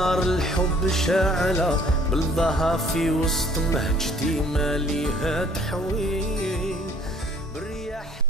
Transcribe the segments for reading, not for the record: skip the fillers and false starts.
نار الحب شاعلة بلظها في وسط مهجتي ماليها تحويل.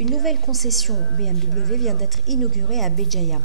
Une nouvelle concession BMW vient d'être inaugurée à Béjaïa.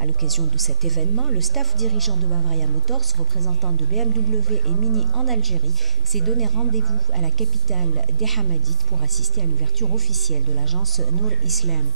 À l'occasion de cet événement, le staff dirigeant de Bavaria Motors, représentant de BMW et Mini en Algérie, s'est donné rendez-vous à la capitale des Hamadites pour assister à l'ouverture officielle de l'agence Nour Islam.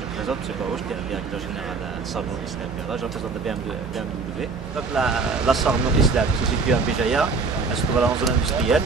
Je présente M. Baouch, directeur général de SAR Nour Islam. Je représente BMW. Donc la SAR Nour Islam se situe à Béjaïa, elle se trouve dans la zone industrielle.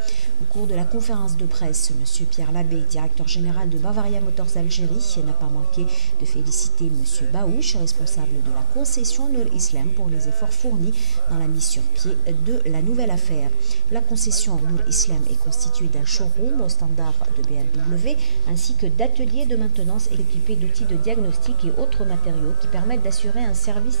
Au cours de la conférence de presse, M. Pierre Labbé, directeur général de Bavaria Motors Algérie, n'a pas manqué de féliciter M. Baouch, responsable de la concession Nour Islam, pour les efforts fournis dans la mise sur pied de la nouvelle affaire. La concession Nour Islam est constituée d'un showroom au standard de BMW ainsi que d'ateliers de maintenance équipés d'outils de diagnostic et autres matériaux qui permettent d'assurer un service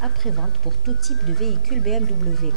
après-vente pour tout type de véhicule BMW.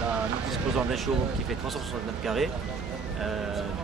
Là, nous disposons d'un showroom qui fait 360 mètres carrés,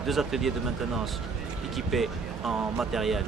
deux ateliers de maintenance équipés en matériel.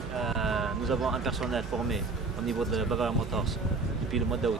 Nous avons un personnel formé au niveau de Bavaria Motors depuis le mois d'août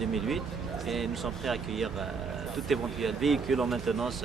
2008 et nous sommes prêts à accueillir tout éventuel véhicule en maintenance.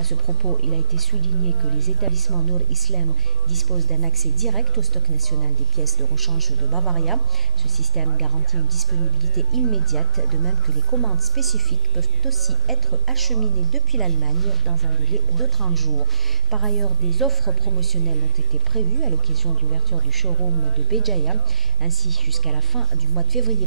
À ce propos, il a été souligné que les établissements Nour Islam disposent d'un accès direct au stock national des pièces de rechange de Bavaria. Ce système garantit une disponibilité immédiate, de même que les commandes spécifiques peuvent aussi être acheminées depuis l'Allemagne dans un délai de 30 jours. Par ailleurs, des offres promotionnelles ont été prévues à l'occasion de l'ouverture du showroom de Béjaïa. Ainsi, jusqu'à la fin du mois de février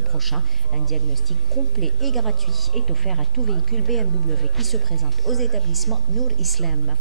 prochain, un diagnostic complet et gratuit est offert à tout véhicule BMW qui se présente aux établissements Nour Islam.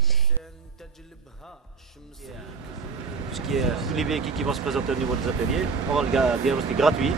Tous les véhicules qui vont se présenter au niveau des ateliers auront le diagnostic gratuit.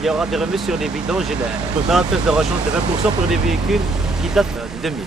Il y aura des remises sur les vidanges et un test de rechange de 20% pour les véhicules qui datent de 2000.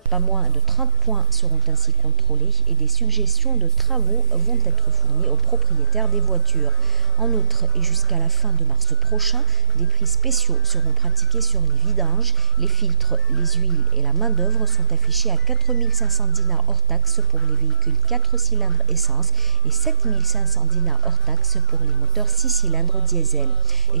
Pas moins de 30 points seront ainsi contrôlés et des suggestions de travaux vont être fournies aux propriétaires des voitures. En outre, et jusqu'à la fin de mars prochain, des prix spéciaux seront pratiqués sur les vidanges. Les filtres, les huiles et la main-d'œuvre sont affichés à 4 500 dinars hors taxe pour les véhicules 4 cylindres essence et 7 500 dinars hors taxe pour les moteurs 6 cylindres diesel. Et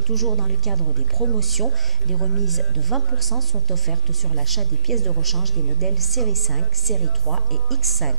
toujours dans le cadre des promotions, des remises de 20% sont offertes sur l'achat des pièces de rechange des modèles série 5, série 3 et X5.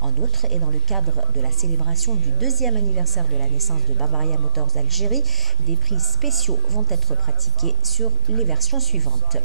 En outre, et dans le cadre de la célébration du 2e anniversaire de la naissance de Bavaria Motors Algérie, des prix spéciaux vont être pratiqués sur les versions suivantes.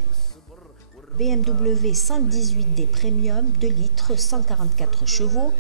BMW 118D Premium 2 litres 144 chevaux,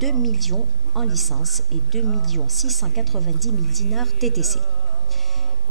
2 millions en licence et 2 690 000 dinars TTC.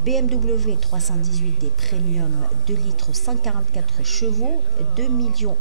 BMW 318D Premium 2 litres 144 chevaux, 2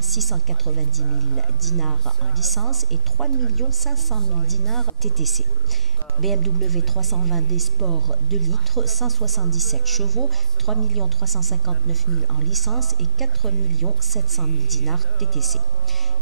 690 000 dinars en licence et 3 500 000 dinars TTC. BMW 320D Sport 2 litres 177 chevaux, 3 359 000 en licence et 4 700 000 dinars TTC.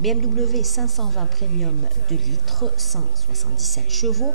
BMW 520 Premium 2 litres 177 chevaux,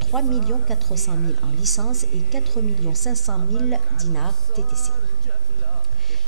3 400 000 en licence et 4 500 000 dinars TTC.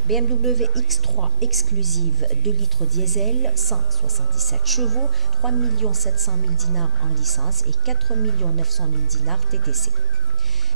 BMW X3 exclusive 2 litres diesel, 177 chevaux, 3 700 000 dinars en licence et 4 900 000 dinars TTC.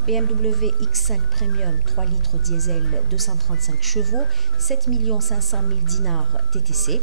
BMW X5 Premium 3 litres diesel, 235 chevaux, 7 500 000 dinars TTC.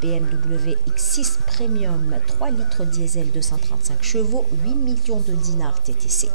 BMW X6 Premium 3 litres diesel 235 chevaux, 8 millions de dinars TTC.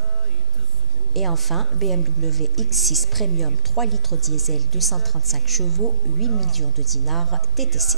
Et enfin, BMW X6 Premium 3 litres diesel 235 chevaux, 8 millions de dinars TTC.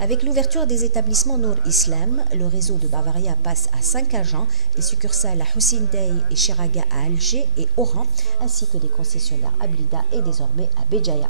Avec l'ouverture des établissements Nour Islam, le réseau de Bavaria passe à 5 agents, des succursales à Hussein Dey et Chiraga à Alger et Oran, ainsi que des concessionnaires à Blida et désormais à Béjaïa.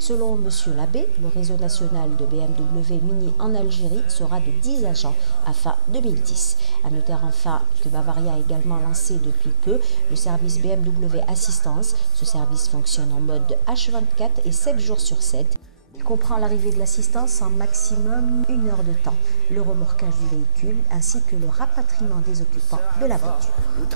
Selon M. Labbé, le réseau national de BMW Mini en Algérie sera de 10 agents à fin 2010. À noter enfin que Bavaria a également lancé depuis peu le service BMW Assistance. Ce service fonctionne en mode H24 et 7 jours sur 7. Il comprend l'arrivée de l'assistance en maximum 1 heure de temps, le remorquage du véhicule ainsi que le rapatriement des occupants de la voiture.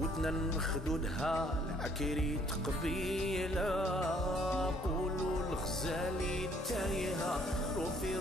ودنا نخدودها العكريت قبيلة قولوا الغزالي تايهة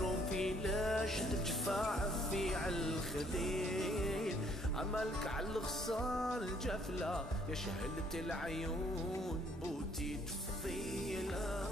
روفي لاش تدفع في عالخديل عملك عالغصان جفلة يا شهلة العيون بوتي تفضيلة.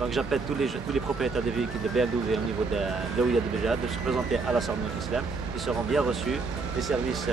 Donc j'appelle tous les propriétaires de véhicules de BMW au niveau de l'OIA de Béja de se présenter à la Sarnout Islam. Ils seront bien reçus, les services,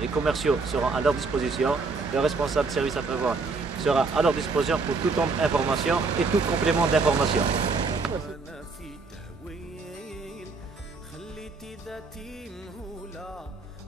les commerciaux seront à leur disposition, le responsable de service après-vente sera à leur disposition pour toute information et tout complément d'information.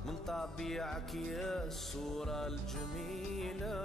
من طبيعك يا الصورة الجميلة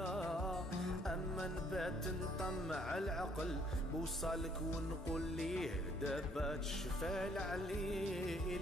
أما نبات نطمع العقل بوصلك ونقول ليه دابا تشفى العليل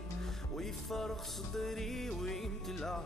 ويفرغ صدري ويمتلى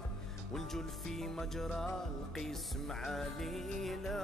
ونجول في مجرى القيس مع ليلة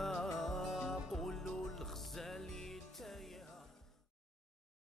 قولوا الغزالي